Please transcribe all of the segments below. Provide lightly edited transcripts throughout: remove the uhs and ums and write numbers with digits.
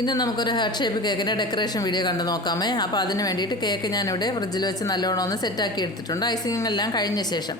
ഇന്ന് നമുക്കൊരു heart shape കേക്കിൻ്റെ ഡെക്കറേഷൻ വീഡിയോ കണ്ടു നോക്കാമേ. അപ്പോൾ അതിന് വേണ്ടിയിട്ട് കേക്ക് ഞാനിവിടെ ഫ്രിഡ്ജിൽ വെച്ച് നല്ലോണം ഒന്ന് സെറ്റാക്കി എടുത്തിട്ടുണ്ട്. ഐസിങ് എല്ലാം കഴിഞ്ഞ ശേഷം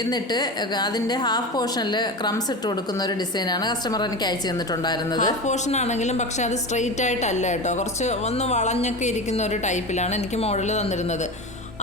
എന്നിട്ട് അതിൻ്റെ ഹാഫ് പോർഷനിൽ ക്രംസ് ഇട്ട് കൊടുക്കുന്ന ഒരു ഡിസൈനാണ് കസ്റ്റമർ എനിക്ക് അയച്ചു തന്നിട്ടുണ്ടായിരുന്നത്. ഹാഫ് പോർഷൻ ആണെങ്കിലും പക്ഷേ അത് സ്ട്രെയിറ്റ് ആയിട്ടല്ല കേട്ടോ, കുറച്ച് ഒന്ന് വളഞ്ഞൊക്കെ ഇരിക്കുന്ന ഒരു ടൈപ്പിലാണ് എനിക്ക് മോഡൽ തന്നിരുന്നത്.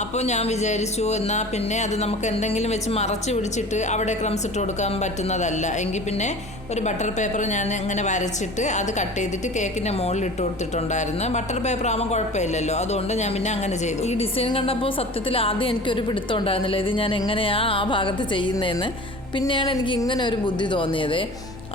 അപ്പോൾ ഞാൻ വിചാരിച്ചു എന്നാൽ പിന്നെ അത് നമുക്ക് എന്തെങ്കിലും വെച്ച് മറച്ച് പിടിച്ചിട്ട് അവിടെ ക്രംസ് ഇട്ട് കൊടുക്കാൻ പറ്റുന്നതല്ല എങ്കിൽ പിന്നെ ഒരു ബട്ടർ പേപ്പർ ഞാൻ ഇങ്ങനെ വരച്ചിട്ട് അത് കട്ട് ചെയ്തിട്ട് കേക്കിൻ്റെ മുകളിൽ ഇട്ട് കൊടുത്തിട്ടുണ്ടായിരുന്നു. ബട്ടർ പേപ്പർ ആകുമ്പോൾ കുഴപ്പമില്ലല്ലോ, അതുകൊണ്ട് ഞാൻ പിന്നെ അങ്ങനെ ചെയ്തു. ഈ ഡിസൈൻ കണ്ടപ്പോൾ സത്യത്തിൽ ആദ്യം എനിക്കൊരു പിടുത്തം ഉണ്ടായിരുന്നില്ല ഇത് ഞാൻ എങ്ങനെയാണ് ആ ഭാഗത്ത് ചെയ്യുന്നതെന്ന്. പിന്നെയാണ് എനിക്ക് ഇങ്ങനെ ഒരു ബുദ്ധി തോന്നിയത്.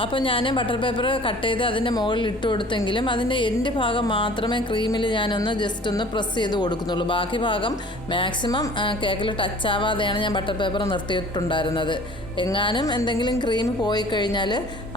അപ്പോൾ ഞാൻ ബട്ടർ പേപ്പർ കട്ട് ചെയ്ത് അതിൻ്റെ മുകളിൽ ഇട്ട് കൊടുത്തെങ്കിലും അതിൻ്റെ എൻഡ് ഭാഗം മാത്രമേ ക്രീമിൽ ഞാനൊന്ന് ജസ്റ്റ് ഒന്ന് പ്രസ് ചെയ്ത് കൊടുക്കുന്നുള്ളൂ. ബാക്കി ഭാഗം മാക്സിമം കേക്കിൽ ടച്ച് ആവാതെയാണ് ഞാൻ ബട്ടർ പേപ്പർ നിർത്തിയിട്ടുണ്ടായിരുന്നത്. എങ്ങാനും എന്തെങ്കിലും ക്രീം പോയി കഴിഞ്ഞാൽ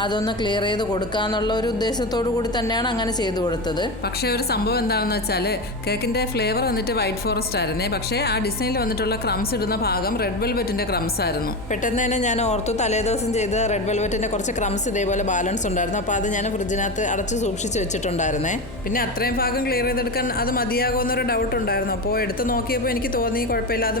അതൊന്ന് ക്ലിയർ ചെയ്ത് കൊടുക്കാന്നുള്ള ഒരു ഉദ്ദേശത്തോടു കൂടി തന്നെയാണ് അങ്ങനെ ചെയ്തു കൊടുത്തത്. പക്ഷേ ഒരു സംഭവം എന്താണെന്ന് വെച്ചാൽ കേക്കിൻ്റെ ഫ്ലേവർ വന്നിട്ട് വൈറ്റ് ഫോറസ്റ്റ് ആയിരുന്നേ, പക്ഷേ ആ ഡിസൈനിൽ വന്നിട്ടുള്ള ക്രംസ് ഇടുന്ന ഭാഗം റെഡ് വെൽവെറ്റിൻ്റെ ക്രംസ് ആയിരുന്നു. പെട്ടെന്ന് തന്നെ ഞാൻ ഓർത്തു തലേദിവസം ചെയ്ത റെഡ് വെൽവെറ്റിൻ്റെ കുറച്ച് ക്രംസ് ഇതേപോലെ ബാലൻസ് ഉണ്ടായിരുന്നു. അപ്പോൾ അത് ഞാൻ ഫ്രിഡ്ജിനകത്ത് അടച്ച് സൂക്ഷിച്ച് വെച്ചിട്ടുണ്ടായിരുന്നേ. പിന്നെ അത്രയും ഭാഗം ക്ലിയർ ചെയ്തെടുക്കാൻ അത് മതിയാകുമെന്നൊരു ഡൗട്ട് ഉണ്ടായിരുന്നു. അപ്പോൾ എടുത്ത് നോക്കിയപ്പോൾ എനിക്ക് തോന്നി കുഴപ്പമില്ല അത്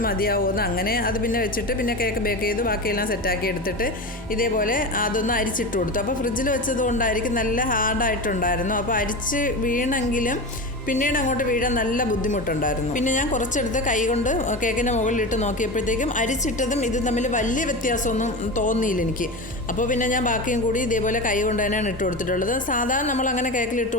മതിയാവുമെന്ന്. അങ്ങനെ അത് പിന്നെ വെച്ചിട്ട് പിന്നെ കേക്ക് ബേക്ക് ചെയ്ത് ബാക്കിയെല്ലാം സെറ്റാക്കി എടുത്തിട്ട് ഇതേപോലെ അതൊന്ന് അരിച്ചിട്ട് കൊടുത്തു. അപ്പോൾ ഫ്രിഡ്ജിൽ വെച്ചത് കൊണ്ടായിരിക്കും നല്ല ഹാർഡായിട്ടുണ്ടായിരുന്നു. അപ്പോൾ അരിച്ച് വീണെങ്കിലും പിന്നീട് അങ്ങോട്ട് വീഴാൻ നല്ല ബുദ്ധിമുട്ടുണ്ടായിരുന്നു. പിന്നെ ഞാൻ കുറച്ചെടുത്ത് കൈ കൊണ്ട് കേക്കിൻ്റെ മുകളിലിട്ട് നോക്കിയപ്പോഴത്തേക്കും അരിച്ചിട്ടതും ഇതും തമ്മിൽ വലിയ വ്യത്യാസമൊന്നും തോന്നിയില്ല എനിക്ക്. അപ്പോൾ പിന്നെ ഞാൻ ബാക്കിയും കൂടി ഇതേപോലെ കൈ കൊണ്ട് തന്നെയാണ് ഇട്ട് കൊടുത്തിട്ടുള്ളത്. സാധാരണ നമ്മൾ അങ്ങനെ കേക്കിൽ ഇട്ട്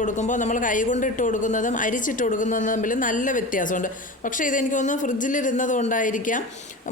കൊടുക്കുമ്പോൾ നമ്മൾ കൈ കൊണ്ട് ഇട്ട് കൊടുക്കുന്നതും അരിച്ചിട്ട് കൊടുക്കുന്നതും തമ്മിൽ നല്ല വ്യത്യാസമുണ്ട്. പക്ഷേ ഇതെനിക്കൊന്ന് ഫ്രിഡ്ജിലിരുന്നത് കൊണ്ടായിരിക്കാം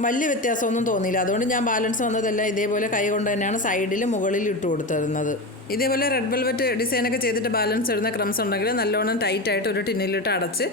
വലിയ വ്യത്യാസമൊന്നും തോന്നിയില്ല. അതുകൊണ്ട് ഞാൻ ബാലൻസ് വന്നതെല്ലാം ഇതേപോലെ കൈ കൊണ്ട് തന്നെയാണ് സൈഡിൽ മുകളിൽ ഇട്ട് കൊടുത്തിരുന്നത്. ഇതേപോലെ റെഡ് വെൽവെറ്റ് ഡിസൈനൊക്കെ ചെയ്തിട്ട് ബാലൻസ് ഇടുന്ന ക്രംസ് ഉണ്ടെങ്കിൽ നല്ലോണം ടൈറ്റായിട്ട് ഒരു ടിന്നിലിട്ട് അടച്ച്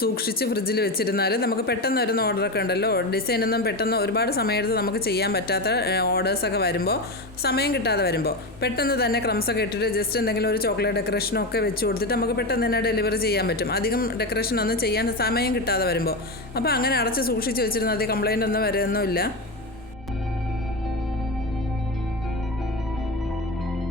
സൂക്ഷിച്ച് ഫ്രിഡ്ജിൽ വെച്ചിരുന്നാൽ നമുക്ക് പെട്ടെന്ന് വരുന്ന ഓർഡറൊക്കെ ഉണ്ടല്ലോ, ഡിസൈനൊന്നും പെട്ടെന്ന് ഒരുപാട് സമയമെടുത്ത് നമുക്ക് ചെയ്യാൻ പറ്റാത്ത ഓർഡേഴ്സൊക്കെ വരുമ്പോൾ, സമയം കിട്ടാതെ വരുമ്പോൾ പെട്ടെന്ന് തന്നെ ക്രംസൊക്കെ ഇട്ടിട്ട് ജസ്റ്റ് എന്തെങ്കിലും ഒരു ചോക്ലേറ്റ് ഡെക്കറേഷനൊക്കെ വെച്ച് കൊടുത്തിട്ട് നമുക്ക് പെട്ടെന്ന് തന്നെ ഡെലിവറി ചെയ്യാൻ പറ്റും. അധികം ഡെക്കറേഷൻ ഒന്നും ചെയ്യാൻ സമയം കിട്ടാതെ വരുമ്പോൾ. അപ്പോൾ അങ്ങനെ അടച്ച് സൂക്ഷിച്ച് വെച്ചിരുന്നാൽ അത് കംപ്ലൈൻ്റ് ഒന്നും വരുന്നൊന്നുമില്ല.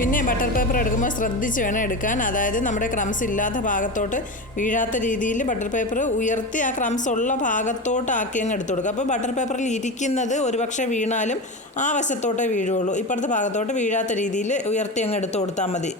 പിന്നെ ബട്ടർ പേപ്പർ എടുക്കുമ്പോൾ ശ്രദ്ധിച്ച് വേണം എടുക്കാൻ. അതായത് നമ്മുടെ ക്രംസ് ഇല്ലാത്ത ഭാഗത്തോട്ട് വീഴാത്ത രീതിയിൽ ബട്ടർ പേപ്പർ ഉയർത്തി ആ ക്രംസ് ഉള്ള ഭാഗത്തോട്ട് ആക്കി അങ്ങ് എടുത്തു കൊടുക്കുക. അപ്പോൾ ബട്ടർ പേപ്പറിൽ ഇരിക്കുന്നത് ഒരുപക്ഷെ വീണാലും ആ വശത്തോട്ടേ വീഴുള്ളൂ. ഇപ്പുറത്തെ ഭാഗത്തോട്ട് വീഴാത്ത രീതിയിൽ ഉയർത്തി അങ്ങ് എടുത്തു കൊടുത്താൽ മതി.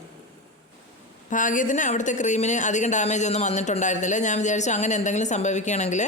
ഭാഗ്യത്തിന് അവിടുത്തെ ക്രീമിന് അധികം ഡാമേജ് ഒന്നും വന്നിട്ടുണ്ടായിരുന്നില്ല. ഞാൻ വിചാരിച്ചു അങ്ങനെ എന്തെങ്കിലും സംഭവിക്കുകയാണെങ്കിൽ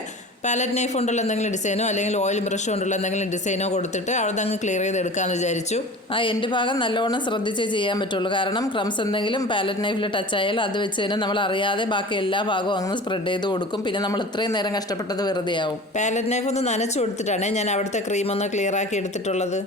പാലറ്റ് നൈഫ് കൊണ്ടുള്ള എന്തെങ്കിലും ഡിസൈനോ അല്ലെങ്കിൽ ഓയിൽ ബ്രഷ് കൊണ്ടുള്ള എന്തെങ്കിലും ഡിസൈനോ കൊടുത്തിട്ട് അവിടെ അങ്ങ് ക്ലിയർ ചെയ്ത് എടുക്കാമെന്ന് വിചാരിച്ചു. ആ എൻ്റെ ഭാഗം നല്ലോണം ശ്രദ്ധിച്ചേ ചെയ്യാൻ പറ്റുള്ളൂ. കാരണം ക്രംസ് എന്തെങ്കിലും പാലറ്റ് നൈഫിൽ ടച്ച് ആയാൽ അത് വെച്ച് തന്നെ നമ്മൾ അറിയാതെ ബാക്കി എല്ലാ ഭാഗവും അങ്ങ് സ്പ്രെഡ് ചെയ്ത് കൊടുക്കും. പിന്നെ നമ്മൾ ഇത്രയും നേരം കഷ്ടപ്പെട്ടത് വെറുതെ ആവും. പാലറ്റ് നൈഫ് ഒന്ന് നനച്ചു കൊടുത്തിട്ടാണ് ഞാൻ അവിടുത്തെ ക്രീം ഒന്ന് ക്ലിയർ ആക്കി എടുത്തിട്ടുള്ളത്.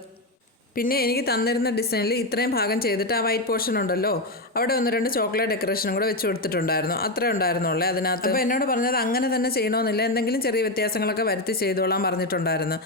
പിന്നെ എനിക്ക് തന്നിരുന്ന ഡിസൈനിൽ ഇത്രയും ഭാഗം ചെയ്തിട്ട് ആ വൈറ്റ് പോർഷൻ ഉണ്ടല്ലോ അവിടെ 1-2 ചോക്ലേറ്റ് ഡെക്കറേഷനും കൂടെ വെച്ച് കൊടുത്തിട്ടുണ്ടായിരുന്നു. അത്രേ ഉണ്ടായിരുന്നുള്ളൂ അതിനകത്ത്. അപ്പോൾ എന്നോട് പറഞ്ഞത് അങ്ങനെ തന്നെ ചെയ്യണമെന്നില്ല, എന്തെങ്കിലും ചെറിയ വ്യത്യാസങ്ങളൊക്കെ വരുത്തി ചെയ്തോളാൻ പറഞ്ഞിട്ടുണ്ടായിരുന്നു.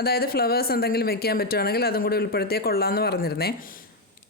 അതായത് ഫ്ലവേഴ്സ് എന്തെങ്കിലും വെക്കാൻ പറ്റുവാണെങ്കിൽ അതും കൂടി ഉൾപ്പെടുത്തിയാൽ കൊള്ളാമെന്ന് പറഞ്ഞിരുന്നേ.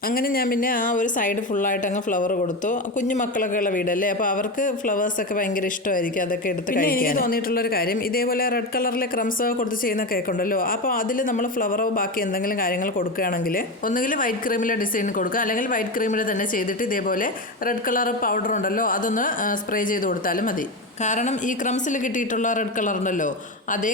അങ്ങനെ ഞാൻ പിന്നെ ആ ഒരു സൈഡ് ഫുള്ളായിട്ട് അങ്ങ് ഫ്ലവർ കൊടുത്തു. കുഞ്ഞു മക്കളൊക്കെ ഉള്ള വീടല്ലേ, അപ്പോൾ അവർക്ക് ഫ്ലവേഴ്സൊക്കെ ഭയങ്കര ഇഷ്ടമായിരിക്കും, അതൊക്കെ എടുത്ത് കഴിക്കാൻ. എനിക്ക് തോന്നിയിട്ടുള്ളൊരു കാര്യം, ഇതേപോലെ റെഡ് കളറിലെ ക്രംസ് കൊടുത്ത് ചെയ്യുന്ന കേക്ക് ഉണ്ടല്ലോ, അപ്പോൾ അതിൽ നമ്മൾ ഫ്ലവറോ ബാക്കി എന്തെങ്കിലും കാര്യങ്ങൾ കൊടുക്കുകയാണെങ്കിൽ ഒന്നുകിൽ വൈറ്റ് ക്രീമിലെ ഡിസൈൻ കൊടുക്കുക, അല്ലെങ്കിൽ വൈറ്റ് ക്രീമിൽ തന്നെ ചെയ്തിട്ട് ഇതേപോലെ റെഡ് കളർ പൗഡർ ഉണ്ടല്ലോ അതൊന്ന് സ്പ്രേ ചെയ്ത് കൊടുത്താലും മതി. കാരണം ഈ ക്രംസിൽ കിട്ടിയിട്ടുള്ള റെഡ് കളർ ഉണ്ടല്ലോ, അതേ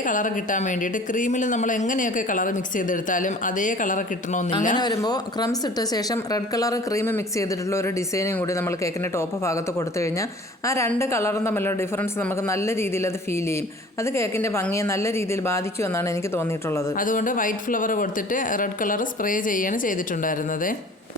കളർ കിട്ടാൻ വേണ്ടിയിട്ട് ക്രീമിൽ നമ്മൾ എങ്ങനെയൊക്കെ കളർ മിക്സ് ചെയ്തെടുത്താലും അതേ കളർ കിട്ടണമെന്നില്ല. അങ്ങനെ വരുമ്പോൾ ക്രംസ് ഇട്ട ശേഷം റെഡ് കളർ ക്രീം മിക്സ് ചെയ്തിട്ടുള്ള ഒരു ഡിസൈനും കൂടി നമ്മൾ കേക്കിൻ്റെ ടോപ്പ് ഭാഗത്ത് കൊടുത്തു കഴിഞ്ഞാൽ ആ രണ്ട് കളറും തമ്മിലുള്ള ഡിഫറൻസ് നമുക്ക് നല്ല രീതിയിൽ അത് ഫീൽ ചെയ്യും. അത് കേക്കിൻ്റെ ഭംഗിയെ നല്ല രീതിയിൽ ബാധിക്കുമെന്നാണ് എനിക്ക് തോന്നിയിട്ടുള്ളത്. അതുകൊണ്ട് വൈറ്റ് ഫ്ലവർ കൊടുത്തിട്ട് റെഡ് കളർ സ്പ്രേ ചെയ്യുകയാണ് ചെയ്തിട്ടുണ്ടായിരുന്നത്.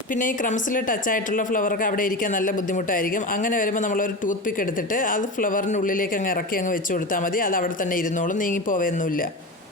പിന്നെ ഈ ക്രംസിൽ ടച്ചായിട്ടുള്ള ഫ്ലവറൊക്കെ അവിടെ ഇരിക്കാൻ നല്ല ബുദ്ധിമുട്ടായിരിക്കും. അങ്ങനെ വരുമ്പോൾ നമ്മളൊരു ടൂത്ത് പിക്ക് എടുത്തിട്ട് അത് ഫ്ലവറിൻ്റെ ഉള്ളിലേക്ക് അങ്ങ് ഇറക്കി അങ്ങ് വെച്ച് കൊടുത്താൽ മതി. അത് അവിടെ തന്നെ ഇരുന്നോളും, നീങ്ങിപ്പോവുകയൊന്നുമില്ല.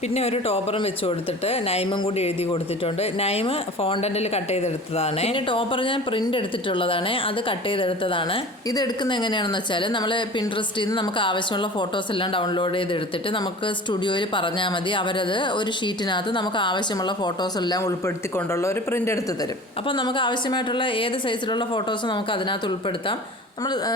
പിന്നെ ഒരു ടോപ്പറും വെച്ച് കൊടുത്തിട്ട് നൈമും കൂടി എഴുതി കൊടുത്തിട്ടുണ്ട്. നൈമ് ഫോണ്ടൻറ്റിൽ കട്ട് ചെയ്തെടുത്തതാണ്. പിന്നെ ടോപ്പർ ഞാൻ പ്രിൻ്റ് എടുത്തിട്ടുള്ളതാണ്, അത് കട്ട് ചെയ്തെടുത്തതാണ്. ഇത് എടുക്കുന്നത് എങ്ങനെയാണെന്ന് വെച്ചാൽ നമ്മൾ പിൻട്രസ്റ്റിൽ നിന്ന് നമുക്ക് ആവശ്യമുള്ള ഫോട്ടോസ് എല്ലാം ഡൗൺലോഡ് ചെയ്തെടുത്തിട്ട് നമുക്ക് സ്റ്റുഡിയോയിൽ പറഞ്ഞാൽ മതി. അവരത് ഒരു ഷീറ്റിനകത്ത് നമുക്ക് ആവശ്യമുള്ള ഫോട്ടോസ് എല്ലാം ഉൾപ്പെടുത്തിക്കൊണ്ടുള്ള ഒരു പ്രിൻ്റ് എടുത്ത് തരും. അപ്പോൾ നമുക്ക് ആവശ്യമായിട്ടുള്ള ഏത് സൈസിലുള്ള ഫോട്ടോസ് നമുക്ക് അതിനകത്ത് ഉൾപ്പെടുത്താം. നമ്മൾ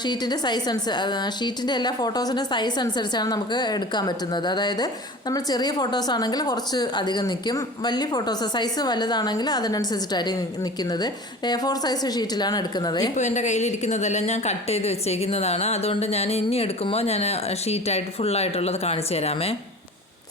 ഷീറ്റിൻ്റെ എല്ലാ ഫോട്ടോസിൻ്റെ സൈസ് അനുസരിച്ചാണ് നമുക്ക് എടുക്കാൻ പറ്റുന്നത്. അതായത് നമ്മൾ ചെറിയ ഫോട്ടോസ് ആണെങ്കിൽ കുറച്ച് അധികം നിൽക്കും, വലിയ ഫോട്ടോസ് സൈസ് വലുതാണെങ്കിൽ അതിനനുസരിച്ചിട്ടായിരിക്കും നിൽക്കുന്നത്. A4 സൈസ് ഷീറ്റിലാണ് എടുക്കുന്നത്. ഇപ്പോൾ എൻ്റെ കയ്യിലിരിക്കുന്നതെല്ലാം ഞാൻ കട്ട് ചെയ്ത് വെച്ചേക്കുന്നതാണ്. അതുകൊണ്ട് ഞാൻ ഇനി എടുക്കുമ്പോൾ ഞാൻ ഷീറ്റായിട്ട് ഫുള്ളായിട്ടുള്ളത് കാണിച്ചു തരാമേ.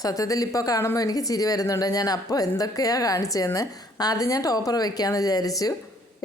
സത്യത്തിൽ ഇപ്പോൾ കാണുമ്പോൾ എനിക്ക് ചിരി വരുന്നുണ്ട്. ഞാൻ അപ്പോൾ എന്തൊക്കെയാണ് കാണിച്ചതെന്ന്. ആദ്യം ഞാൻ ടോപ്പർ വയ്ക്കാമെന്ന് വിചാരിച്ചു,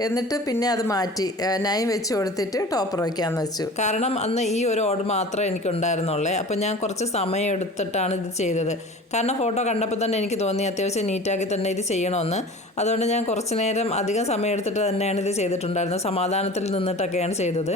എന്നിട്ട് പിന്നെ അത് മാറ്റി നൈം വെച്ച് കൊടുത്തിട്ട് ടോപ്പർ വയ്ക്കാമെന്ന് വെച്ചു. കാരണം അന്ന് ഈ ഒരു ഓർഡർ മാത്രമേ എനിക്കുണ്ടായിരുന്നുള്ളേ. അപ്പോൾ ഞാൻ കുറച്ച് സമയം എടുത്തിട്ടാണ് ഇത് ചെയ്തത്. കാരണം ഫോട്ടോ കണ്ടപ്പോൾ തന്നെ എനിക്ക് തോന്നി അത്യാവശ്യം നീറ്റാക്കി തന്നെ ഇത് ചെയ്യണമെന്ന്. അതുകൊണ്ട് ഞാൻ കുറച്ച് നേരം അധികം സമയം എടുത്തിട്ട് തന്നെയാണ് ഇത് ചെയ്തിട്ടുണ്ടായിരുന്നത്. സമാധാനത്തിൽ നിന്നിട്ടൊക്കെയാണ് ചെയ്തത്.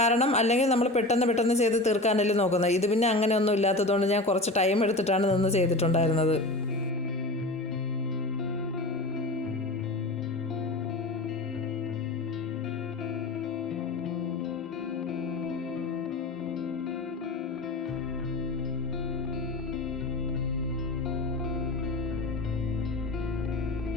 കാരണം അല്ലെങ്കിൽ നമ്മൾ പെട്ടെന്ന് ചെയ്ത് തീർക്കാനല്ലേ നോക്കുന്നത്. ഇത് പിന്നെ അങ്ങനെയൊന്നും ഇല്ലാത്തതുകൊണ്ട് ഞാൻ കുറച്ച് ടൈം എടുത്തിട്ടാണ് നിന്ന് ചെയ്തിട്ടുണ്ടായിരുന്നത്.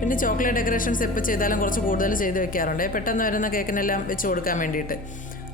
പിന്നെ ചോക്ലേറ്റ് ഡെക്കറേഷൻസ് എപ്പോൾ ചെയ്താലും കുറച്ച് കൂടുതൽ ചെയ്ത് വെക്കാറുണ്ട്, പെട്ടെന്ന് വരുന്ന കേക്കിനെല്ലാം വെച്ച് കൊടുക്കാൻ വേണ്ടിയിട്ട്.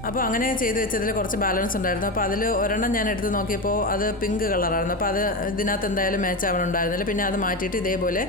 അപ്പോൾ അങ്ങനെ ചെയ്ത് വെച്ചതിൽ കുറച്ച് ബാലൻസ് ഉണ്ടായിരുന്നു. അപ്പോൾ അതിൽ ഒരെണ്ണം ഞാൻ എടുത്ത് നോക്കിയപ്പോൾ അത് പിങ്ക് കളറായിരുന്നു. അപ്പോൾ അത് ഇതിനകത്ത് എന്തായാലും മാച്ച് ആവണുണ്ടായിരുന്നില്ല. പിന്നെ അത് മാറ്റിയിട്ട് ഇതേപോലെ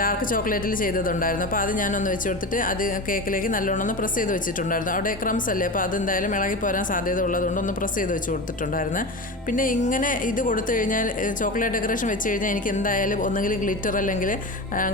ഡാർക്ക് ചോക്ലേറ്റിൽ ചെയ്തതുണ്ടായിരുന്നു. അപ്പോൾ അത് ഞാനൊന്ന് വെച്ച് കൊടുത്തിട്ട് അത് കേക്കിലേക്ക് നല്ലോണം ഒന്ന് പ്രസ് ചെയ്ത് വെച്ചിട്ടുണ്ടായിരുന്നു. അവിടെ ക്രംസ് അല്ലേ, അപ്പോൾ അതെന്തായാലും ഇളകി പോരാൻ സാധ്യത ഉള്ളതുകൊണ്ട് ഒന്ന് പ്രസ് ചെയ്ത് വെച്ച് കൊടുത്തിട്ടുണ്ടായിരുന്നു. പിന്നെ ഇങ്ങനെ ഇത് കൊടുത്തു കഴിഞ്ഞാൽ ചോക്ലേറ്റ് ഡെക്കറേഷൻ വെച്ച് കഴിഞ്ഞാൽ എനിക്ക് എന്തായാലും ഒന്നെങ്കിൽ ഗ്ലിറ്റർ അല്ലെങ്കിൽ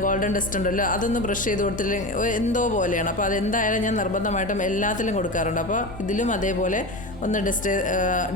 ഗോൾഡൻ ഡസ്റ്റ് ഉണ്ടല്ലോ, അതൊന്ന് ബ്രഷ് ചെയ്ത് കൊടുത്തില്ലെങ്കിൽ എന്തോ പോലെയാണ്. അപ്പോൾ അതെന്തായാലും ഞാൻ നിർബന്ധമായിട്ടും എല്ലാത്തിലും കൊടുക്കാറുണ്ട്. അപ്പോൾ ഇതിലും അതേപോലെ ഒന്ന്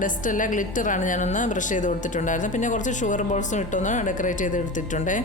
ഡസ്റ്റ് അല്ല ഗ്ലിറ്ററാണ് ഞാനൊന്ന് ബ്രഷ് ചെയ്ത് കൊടുത്തിട്ടുണ്ടായിരുന്നു. പിന്നെ കുറച്ച് ഷുഗർ ബോൾസും ഇട്ടൊന്ന് ഡെക്കറേറ്റ് ചെയ്ത് എടുത്തിട്ടുണ്ട്.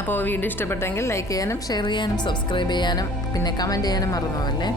അപ്പോൾ വീഡിയോ ഇഷ്ടപ്പെട്ടെങ്കിൽ ലൈക്ക് ചെയ്യാനും ഷെയർ ചെയ്യാനും സബ്സ്ക്രൈബ് ചെയ്യാനും പിന്നെ കമൻറ്റ് ചെയ്യാനും മറന്നു പോകല്ലേ.